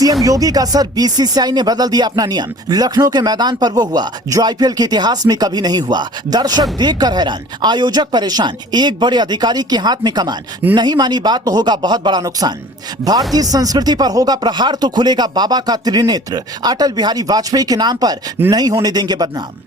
CM योगी का असर, BCCI ने बदल दिया अपना नियम। लखनऊ के मैदान पर वो हुआ जो आईपीएल के इतिहास में कभी नहीं हुआ। दर्शक देखकर हैरान, आयोजक परेशान, एक बड़े अधिकारी के हाथ में कमान। नहीं मानी बात तो होगा बहुत बड़ा नुकसान। भारतीय संस्कृति पर होगा प्रहार तो खुलेगा बाबा का त्रिनेत्र। अटल बिहारी वाजपेयी के नाम पर नहीं होने देंगे बदनाम।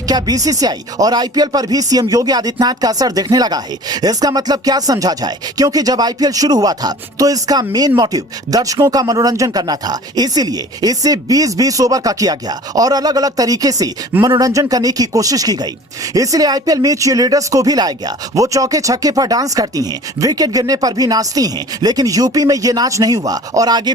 क्या बीसीसीआई और आईपीएल पर भी सीएम योगी आदित्यनाथ का असर दिखने लगा है? इसका मतलब क्या समझा जाए? क्योंकि जब आईपीएल शुरू हुआ था तो इसका मेन मोटिव दर्शकों का मनोरंजन करना था, इसीलिए इसे 20-20 ओवर का किया गया और अलग अलग तरीके से मनोरंजन करने की कोशिश की गई। इसलिए आईपीएल में चीयरलीडर्स को भी लाया गया। वो चौके छक्के पर डांस करती हैं, विकेट गिरने पर भी नाचती हैं, लेकिन यूपी में ये नाच नहीं हुआ और आगे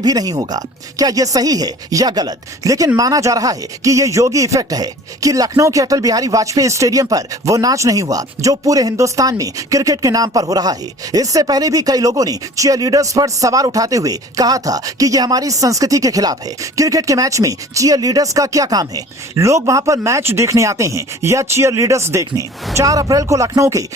भी नहीं होगा। क्या ये सही है या गलत? लेकिन माना जा रहा है कि ये योगी इफेक्ट है कि लखनऊ के अटल बिहारी वाजपेयी स्टेडियम पर वो नाच नहीं हुआ जो पूरे हिंदुस्तान में क्रिकेट के नाम पर हो रहा है। इससे पहले भी कई लोगों ने चीयरलीडर्स पर सवाल उठाते हुए कहा था कि ये हमारी संस्कृति के खिलाफ है। क्रिकेट के मैच में चीयरलीडर्स का क्या काम है? लोग वहां पर मैच देखने आते हैं या चीयरलीडर्स देखने? 4 अप्रैल को लखनऊ के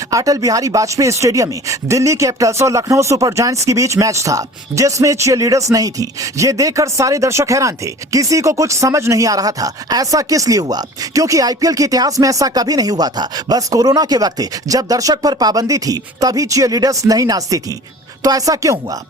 अटल बिहारी वाजपेयी स्टेडियम में दिल्ली कैपिटल्स और लखनऊ सुपर जायंट्स के बीच मैच था जिसमें चीयरलीडर्स नहीं थी। ये देखकर सारे दर्शक हैरान थे। किसी को कुछ समझ नहीं आ रहा था ऐसा किस लिए हुआ, क्योंकि आईपीएल के इतिहास में ऐसा कभी नहीं हुआ था। बस कोरोना के वक्त जब दर्शक पर पाबंदी थी तभी चीयरलीडर्स नहीं नाचती थी। तो ऐसा क्यों हुआ?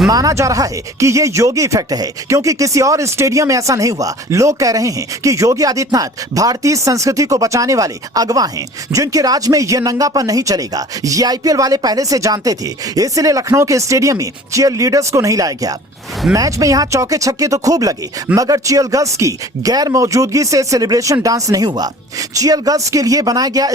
माना जा रहा है कि ये योगी इफेक्ट है, क्योंकि किसी और स्टेडियम में ऐसा नहीं हुआ। लोग कह रहे हैं कि योगी आदित्यनाथ भारतीय संस्कृति को बचाने वाले अगवा हैं, जिनके राज में ये नंगापन नहीं चलेगा। ये आईपीएल वाले पहले से जानते थे, इसलिए लखनऊ के स्टेडियम में चीयरलीडर्स को नहीं लाया गया। मैच में यहां चौके छक्के तो खूब लगे, मगर चीयरगर्ल्स की गैर मौजूदगी से सेलिब्रेशन डांस नहीं हुआ। चीयरगर्ल्स के लिए बनाया गया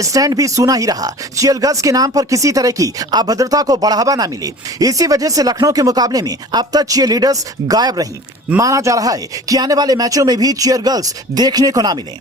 स्टैंड भी सूना ही रहा। चीयरगर्ल्स के नाम पर किसी तरह की अभद्रता को बढ़ावा ना मिले, इसी वजह से लखनऊ के मुकाबले में अब तक चीयरलीडर्स गायब रहीं। माना जा रहा है कि आने वाले मैचों में भी चीयरगर्ल्स देखने को ना मिले।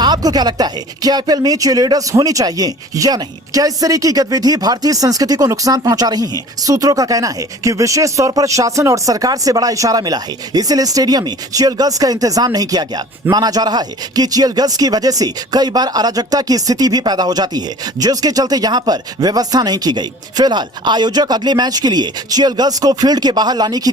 आपको क्या लगता है कि आईपीएल में चीयरलीडर्स होनी चाहिए या नहीं? क्या इस तरह की गतिविधि भारतीय संस्कृति को नुकसान पहुंचा रही है? सूत्रों का कहना है कि विशेष तौर पर शासन और सरकार से बड़ा इशारा मिला है, इसलिए स्टेडियम में चीयरगर्ल्स का इंतजाम नहीं किया गया। माना जा रहा है कि चीयरगर्ल्स की वजह से कई बार अराजकता की स्थिति भी पैदा हो जाती है, जिसके चलते यहाँ पर व्यवस्था नहीं की गई। फिलहाल आयोजक अगले मैच के लिए चीयरगर्ल्स को फील्ड के बाहर लाने की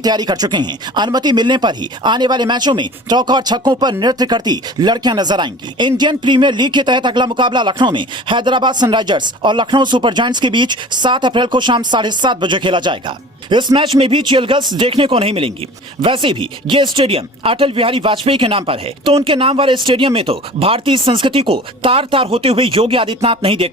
तैयारी कर चुके हैं। अनुमति मिलने पर ही आने वाले मैचों में चौका और छक्कों पर नृत्य करती लड़कियां नजर आएंगी। इंडियन प्रीमियर लीग के तहत अगला मुकाबला लखनऊ में हैदराबाद सनराइजर्स और लखनऊ सुपर जायंट्स के बीच 7 अप्रैल को शाम 7:30 बजे खेला जाएगा। इस मैच में भी चीयरगर्ल्स देखने को नहीं मिलेंगी। वैसे भी ये स्टेडियम अटल बिहारी वाजपेयी के नाम पर है, तो उनके नाम वाले स्टेडियम में तो भारतीय संस्कृति को तार तार होते हुए योगी आदित्यनाथ नहीं देख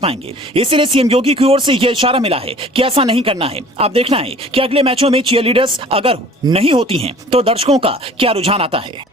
पाएंगे। इसीलिए सीएम योगी की ओर से यह इशारा मिला है कि ऐसा नहीं करना है। अब देखना है कि अगले मैचों में चीयरलीडर्स अगर नहीं होती हैं तो दर्शकों का क्या रुझान आता है।